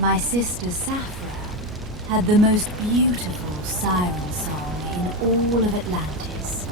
My sister Saphra had the most beautiful siren song in all of Atlantis,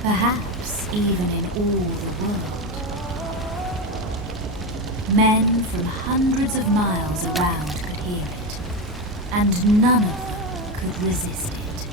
perhaps even in all the world. Men from hundreds of miles around could hear it, and none of them could resist it.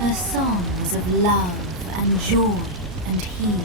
Her song was of love and joy and healing.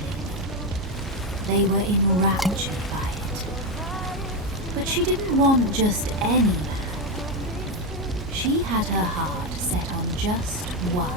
They were enraptured by it. But she didn't want just any man. She had her heart set on just one.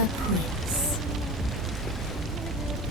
A prince.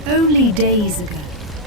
Only days ago,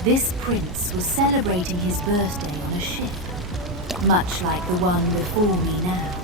this prince was celebrating his birthday on a ship, much like the one before me now,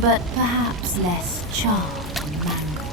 but perhaps less charred and mangled.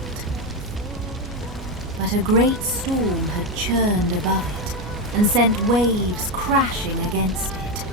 But a great storm had churned above it and sent waves crashing against it,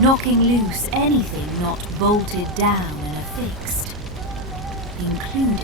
knocking loose anything not bolted down and affixed, including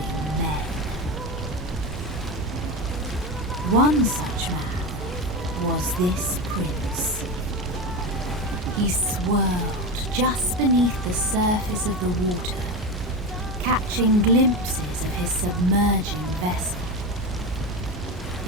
men. One such man was this prince. He swirled just beneath the surface of the water, catching glimpses of his submerging vessel.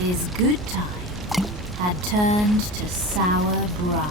His good time had turned to sour brine.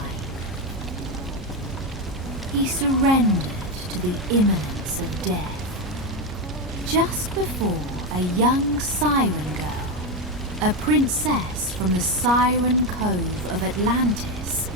He surrendered to the imminence of death just before a young siren girl, a princess from the Siren Cove of Atlantis,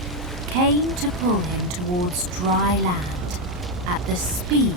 came to pull him towards dry land at the speed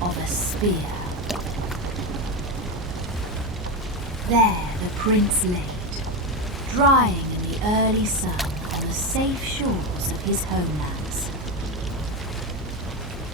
of a spear. There the prince laid, drying in the early sun on the safe shores of his homelands.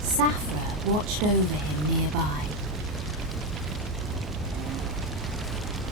Saphra watched over him nearby.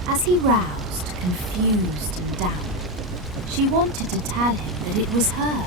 As he roused, confused and doubted, she wanted to tell him that it was her,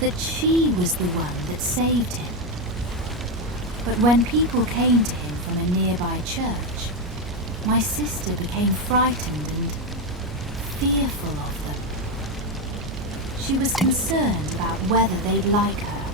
that she was the one that saved him. But when people came to him from a nearby church, my sister became frightened and fearful of them. She was concerned about whether they'd like her,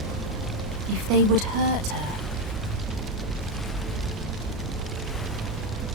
if they would hurt her.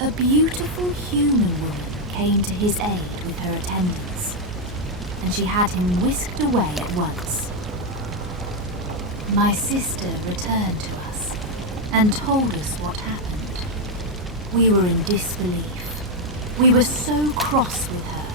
A beautiful human woman came to his aid with her attendants, and she had him whisked away at once. My sister returned to us and told us what happened. We were in disbelief. We were so cross with her.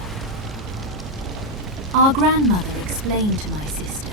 Our grandmother explained to my sister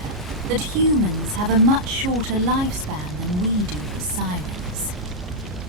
that humans have a much shorter lifespan than we do as sirens.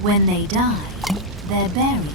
When they die, they're buried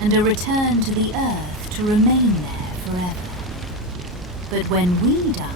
and are returned to the earth to remain there forever. But when we die,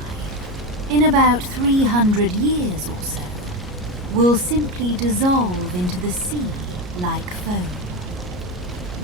in about 300 years or so, we'll simply dissolve into the sea like foam.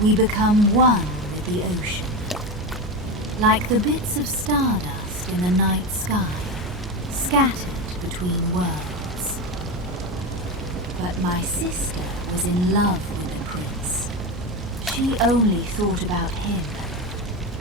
We become one with the ocean, like the bits of stardust in the night sky, scattered between worlds. But my sister was in love with the prince. She only thought about him.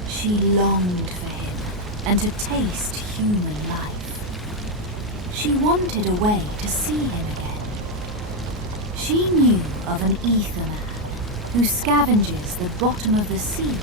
She longed for him and to taste human life. She wanted a way to see him again. She knew of an ether man who scavenges the bottom of the sea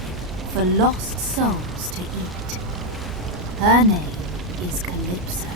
for lost souls to eat. Her name is Calypso.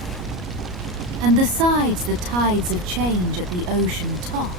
And besides the tides of change at the ocean top,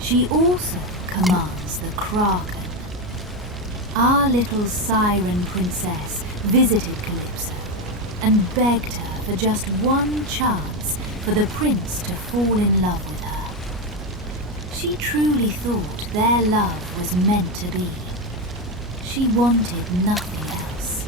she also commands the Kraken. Our little siren princess visited Calypso and begged her for just one chance for the prince to fall in love with her. She truly thought their love was meant to be. She wanted nothing else.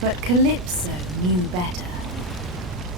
But Calypso knew better.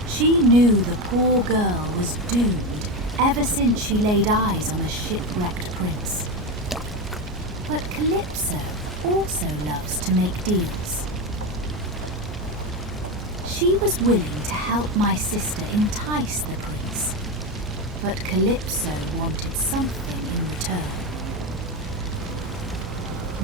She knew the poor girl was doomed ever since she laid eyes on a shipwrecked prince. But Calypso also loves to make deals. She was willing to help my sister entice the prince, but Calypso wanted something in return.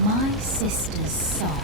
My sister's song.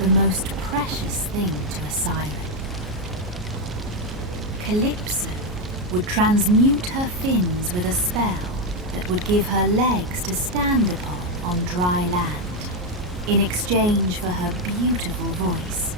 the most precious thing to a siren. Calypso would transmute her fins with a spell that would give her legs to stand upon on dry land, in exchange for her beautiful voice,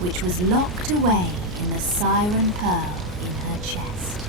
which was locked away in the siren pearl in her chest.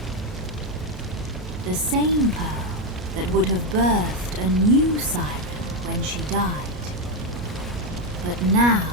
The same pearl that would have birthed a new siren when she died. But now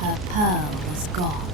her pearl was gone,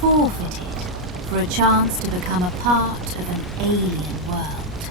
forfeited for a chance to become a part of an alien world.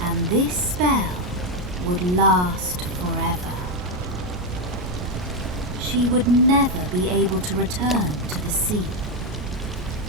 And this spell would last forever. She would never be able to return to the sea,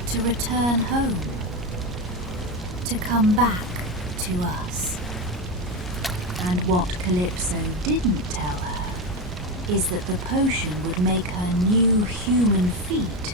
to return home, to come back to us. And what Calypso didn't tell her is that the potion would make her new human feet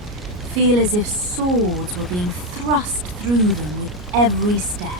feel as if swords were being thrust through them with every step.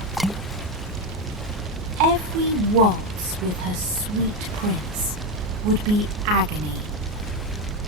Every waltz with her sweet prince would be agony,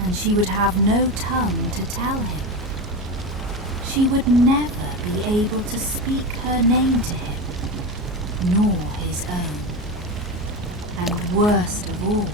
and she would have no tongue to tell him. She would never be able to speak her name to him, nor his own. And worst of all,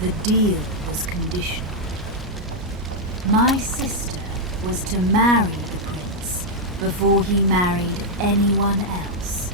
the deal was conditional. My sister was to marry the prince before he married anyone else.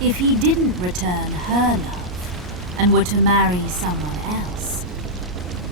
If he didn't return her love and were to marry someone else,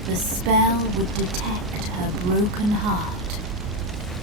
the spell would detect her broken heart,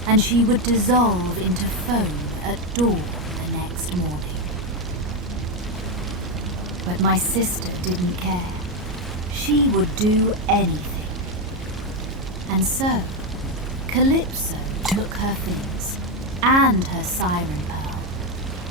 and she would dissolve into foam at dawn the next morning. But my sister didn't care. She would do anything. And so, Calypso took her fins and her siren pearl,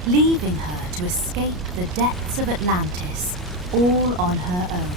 leaving her to escape the depths of Atlantis all on her own.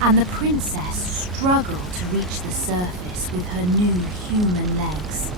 And the princess struggled to reach the surface with her new human legs.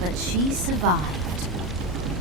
But she survived,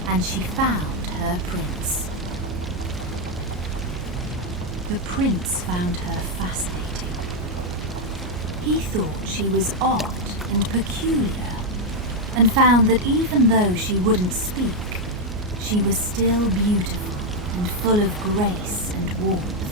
and she found her prince. The prince found her fascinating. He thought she was odd and peculiar, and found that even though she wouldn't speak, she was still beautiful and full of grace and warmth.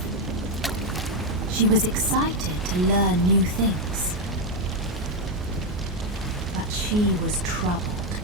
She was excited to learn new things. But she was troubled.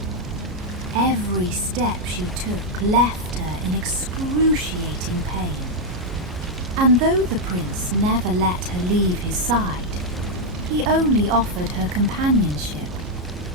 Every step she took left her in excruciating pain. And though the prince never let her leave his side, he only offered her companionship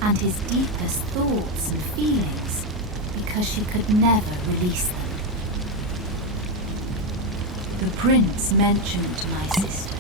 and his deepest thoughts and feelings because she could never release them. The prince mentioned to my sister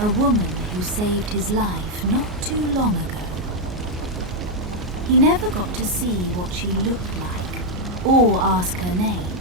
a woman who saved his life not too long ago. He never got to see what she looked like or ask her name.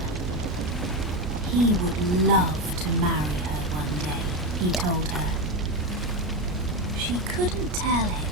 He would love to marry her one day, he told her. She couldn't tell him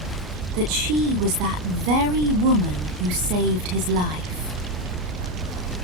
that she was that very woman who saved his life.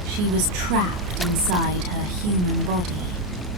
She was trapped inside her human body,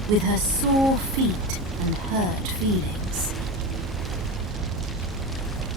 with her sore feet and hurt feelings.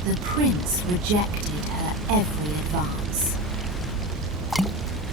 The prince rejected her every advance.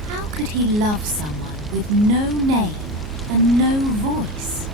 How could he love someone with no name and no voice?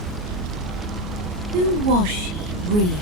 Who was she, really?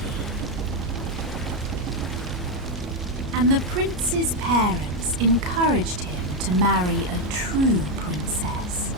And the prince's parents encouraged him to marry a true princess.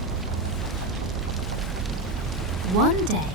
One day,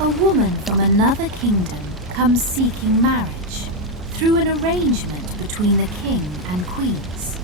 a woman from another kingdom comes seeking marriage through an arrangement between the king and queens.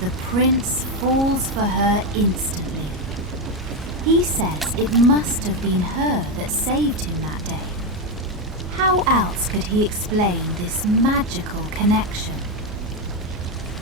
The prince falls for her instantly. He says it must have been her that saved him that day. How else could he explain this magical connection?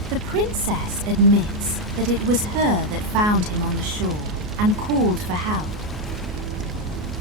The princess admits that it was her that found him on the shore and called for help.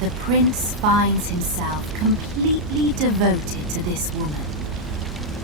The prince finds himself completely devoted to this woman,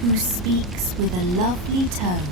who speaks with a lovely tone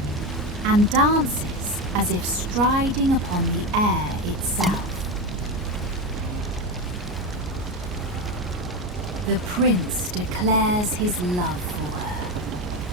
and dances as if striding upon the air itself. The prince declares his love for her,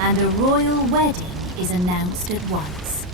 and a royal wedding is announced at once.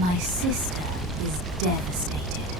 My sister is devastated.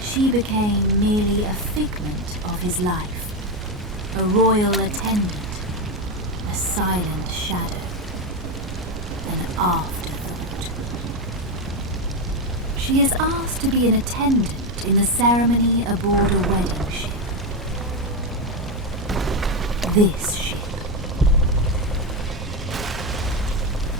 She became merely a figment of his life, a royal attendant, a silent shadow, an afterthought. She is asked to be an attendant in the ceremony aboard a wedding ship. This ship.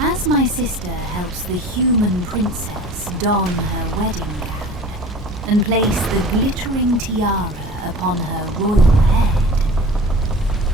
As my sister helps the human princess don her wedding gown and place the glittering tiara upon her royal head,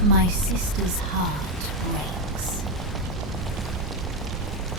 my sister's heart breaks.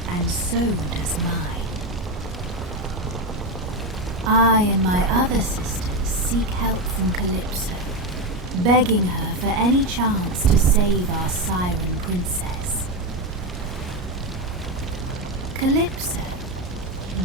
And so does mine. I and my other sisters seek help from Calypso, begging her for any chance to save our Siren princess. Calypso,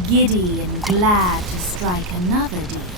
giddy and glad to strike another deal,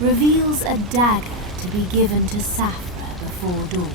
reveals a dagger to be given to Saphra before dawn.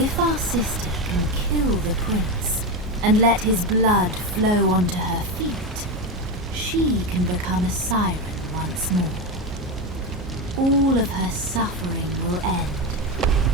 If our sister can kill the prince and let his blood flow onto her feet, she can become a siren once more. All of her suffering will end,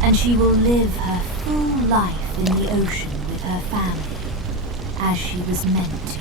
and she will live her full life in the ocean with her family, as she was meant to.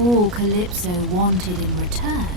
All Calypso wanted in return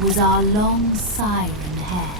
was our long siren hair,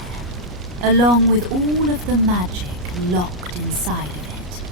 along with all of the magic locked inside of it.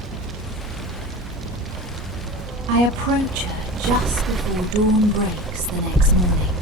I approach her just before dawn breaks the next morning,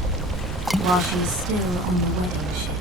while she is still on the wedding ship.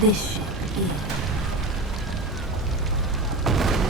This ship is.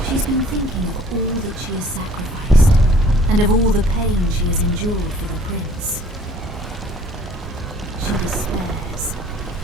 She's been thinking of all that she has sacrificed, and of all the pain she has endured for the prince. She despairs,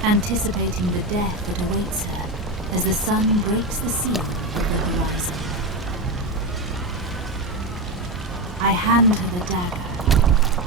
anticipating the death that awaits her as the sun breaks the seal of the horizon. I hand her the dagger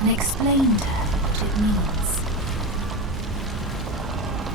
and explain to her what it means.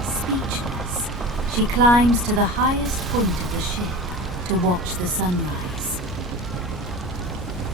Speechless, she climbs to the highest point of the ship to watch the sunrise.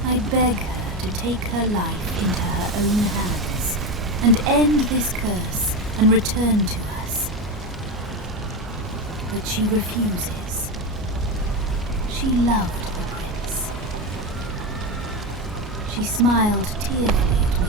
I beg her to take her life into her own hands and end this curse and return to us. But she refuses. She loved the prince. She smiled tearfully at me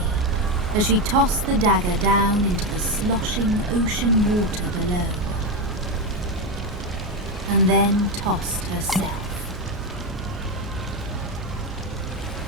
as she tossed the dagger down into the sloshing ocean water below, and then tossed herself.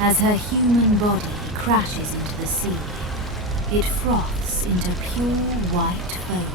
As her human body crashes into the sea, it froths into pure white foam.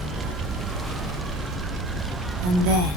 And then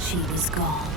she was gone.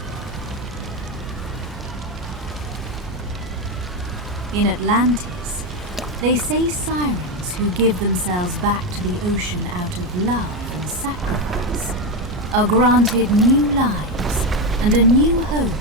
In Atlantis, they say sirens who give themselves back to the ocean out of love and sacrifice are granted new lives and a new home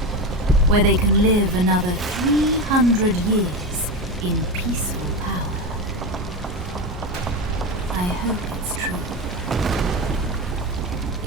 where they can live another 300 years in peaceful power. I hope it's true.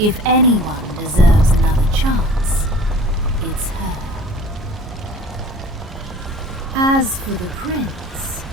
If anyone deserves another chance, it's her. As for the prince,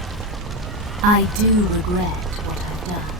I do regret what I've done.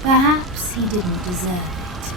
Perhaps he didn't deserve it,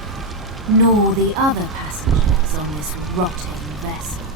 nor the other passengers on this rotting vessel.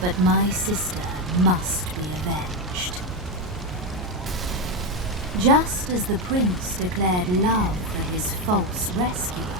But my sister must be avenged. Just as the prince declared love for his false rescuer,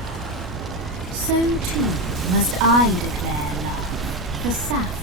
so too must I declare love for Saphra,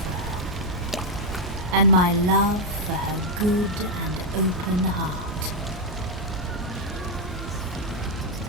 and my love for her good and open heart,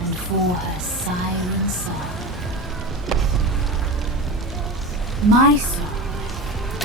and for her siren song. My song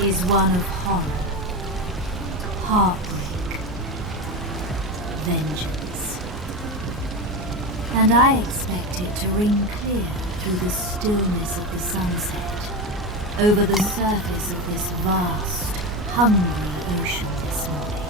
is one of horror, heartbreak, vengeance, and I expect it to ring clear through the stillness of the sunset, over the surface of this vast, hungry ocean this morning.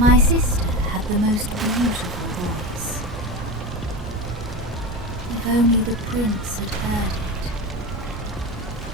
My sister had the most beautiful voice. If only the prince had heard it.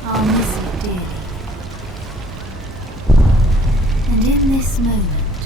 I'll miss it dearly. And in this moment,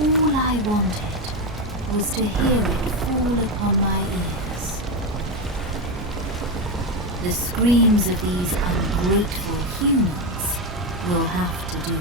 all I wanted was to hear it fall upon my ears. The screams of these ungrateful humans will have to do.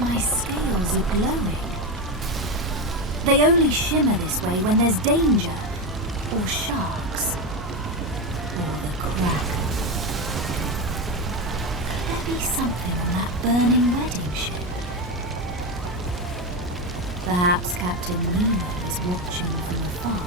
My scales are glowing. They only shimmer this way when there's danger, or sharks, or the Kraken. Could there be something on that burning wedding ship? Perhaps Captain Nemo is watching from afar.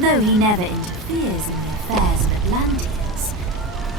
Though he never interferes in the affairs of Atlantis,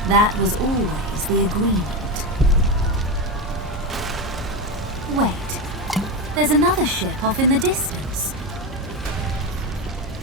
that was always the agreement. Wait, there's another ship off in the distance.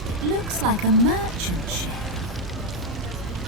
It looks like a merchant ship.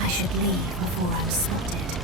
I should leave before I'm spotted.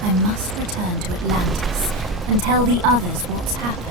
I must return to Atlantis and tell the others what's happened,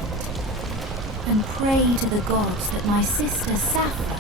and pray to the gods that my sister Saphra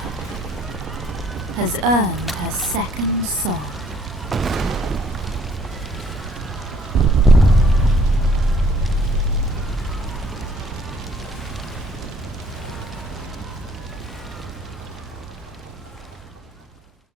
has earned her second soul.